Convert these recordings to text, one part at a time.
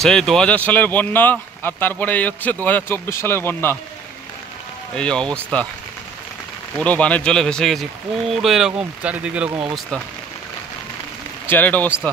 সেই 2000 সালের বন্যা আর তারপরে এই হচ্ছে 2024 সালের বন্যা। এই যে অবস্থা, পুরো বানের জলে ভেসে গেছি, পুরো এরকম চারিদিকে এরকম অবস্থা, চ্যারেট অবস্থা।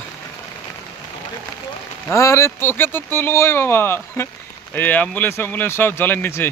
আরে তোকে তো তুলবোই বাবা, এই অ্যাম্বুলেন্স সব জলের নিচেই।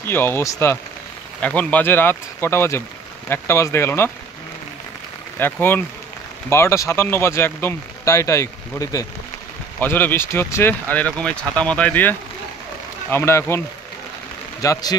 কি অবস্থা! এখন বাজে রাত কটা বাজে, 1টা বাজতে গেল না, এখন 12টা 57 বাজে, একদম টাই ঘড়িতে। অঝরে বৃষ্টি হচ্ছে আর এরকম এই ছাতা মাথায় দিয়ে আমরা এখন যাচ্ছি,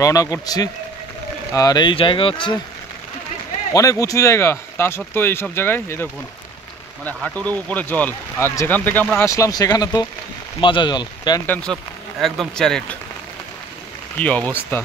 রওনা করছি। আর এই জায়গা হচ্ছে অনেক উঁচু জায়গা, তা সত্ত্বেও এইসব জায়গায় এই দেখুন মানে হাঁটুরও উপরে জল। আর যেখান থেকে আমরা আসলাম সেখানে তো মাজা জল, প্যান্ট ট্যান্ট সব একদম চ্যারেট। কি অবস্থা!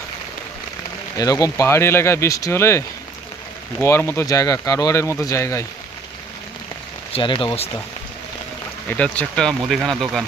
এরকম পাহাড়ি এলাকায় বৃষ্টি হলে গোয়ার মতো জায়গা, কারোয়ারের মতো জায়গায় চ্যারেট অবস্থা। এটা হচ্ছে একটা মুদিখানা দোকান,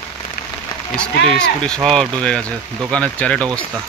স্কুটি সব ডুবে গেছে, দোকানের চ্যারেট অবস্থা।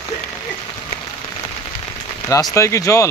রাস্তায় কি জল!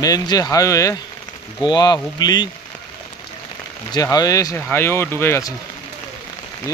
মেন যে হাইওয়ে গোয়া হুবলি যে হাইওয়ে, সে হাইওয়ে ডুবে গেছে।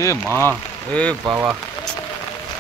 এ মা, এ বাবা,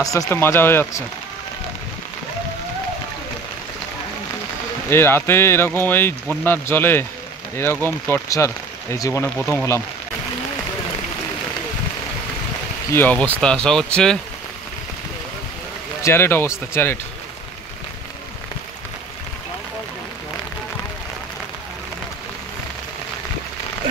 আস্তে আস্তে মাজা হয়ে যাচ্ছে। এই রাতে এরকম এই বন্যার জলে এরকম টর্চার এই জীবনে প্রথম হলাম। কি অবস্থা! আসা হচ্ছে চ্যারেট অবস্থা, চ্যারেট।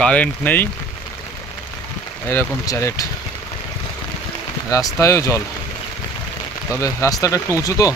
কারেন্ট নেই, এরকম চ্যারেট, রাস্তায়ও জল। তবে রাস্তাটা একটু উঁচু তো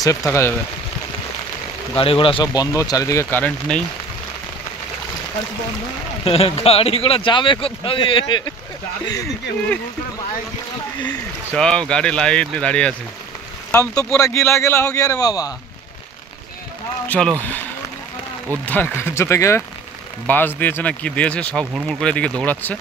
সেফ থাকা যাবে। গাড়ি ঘোড়া সব বন্ধ, চারিদিকে কারেন্ট নেই। গাড়ি ঘোড়া যাবে কোথা দিয়ে? সব গাড়ি লাইন দিয়ে দাঁড়িয়ে আছে। हम तो पूरा गीला गीला हो गया रे बाबा। চলো, উদ্ধার কার্য থেকে বাস দিয়েছে না কি দিয়েছে, সব হুড়মুড় করে এদিকে দৌড়াচ্ছে,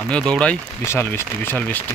আমিও দৌড়াই। বিশাল বৃষ্টি,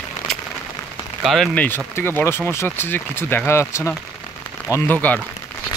কারেন্ট নেই। সব থেকে বড় সমস্যা হচ্ছে যে কিছু দেখা যাচ্ছে না, অন্ধকার।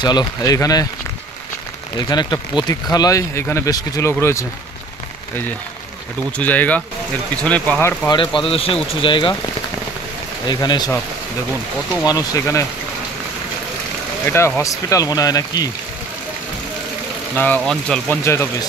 চলো, এইখানে একটা প্রতীক্ষালয়, এখানে বেশ কিছু লোক রয়েছে। এই যে একটু উঁচু জায়গা, এর পিছনে পাহাড়ের পাদদেশে উঁচু জায়গা, এইখানে সব দেখুন কত মানুষ এখানে। এটা হসপিটাল মনে হয় না কি, না অঞ্চল পঞ্চায়েত অফিস,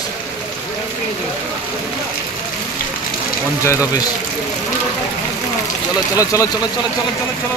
চলো চলো চলো চলো চলো চলো চলো চলো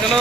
চলো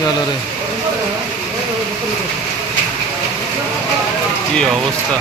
চলো রে। কি অবস্থা!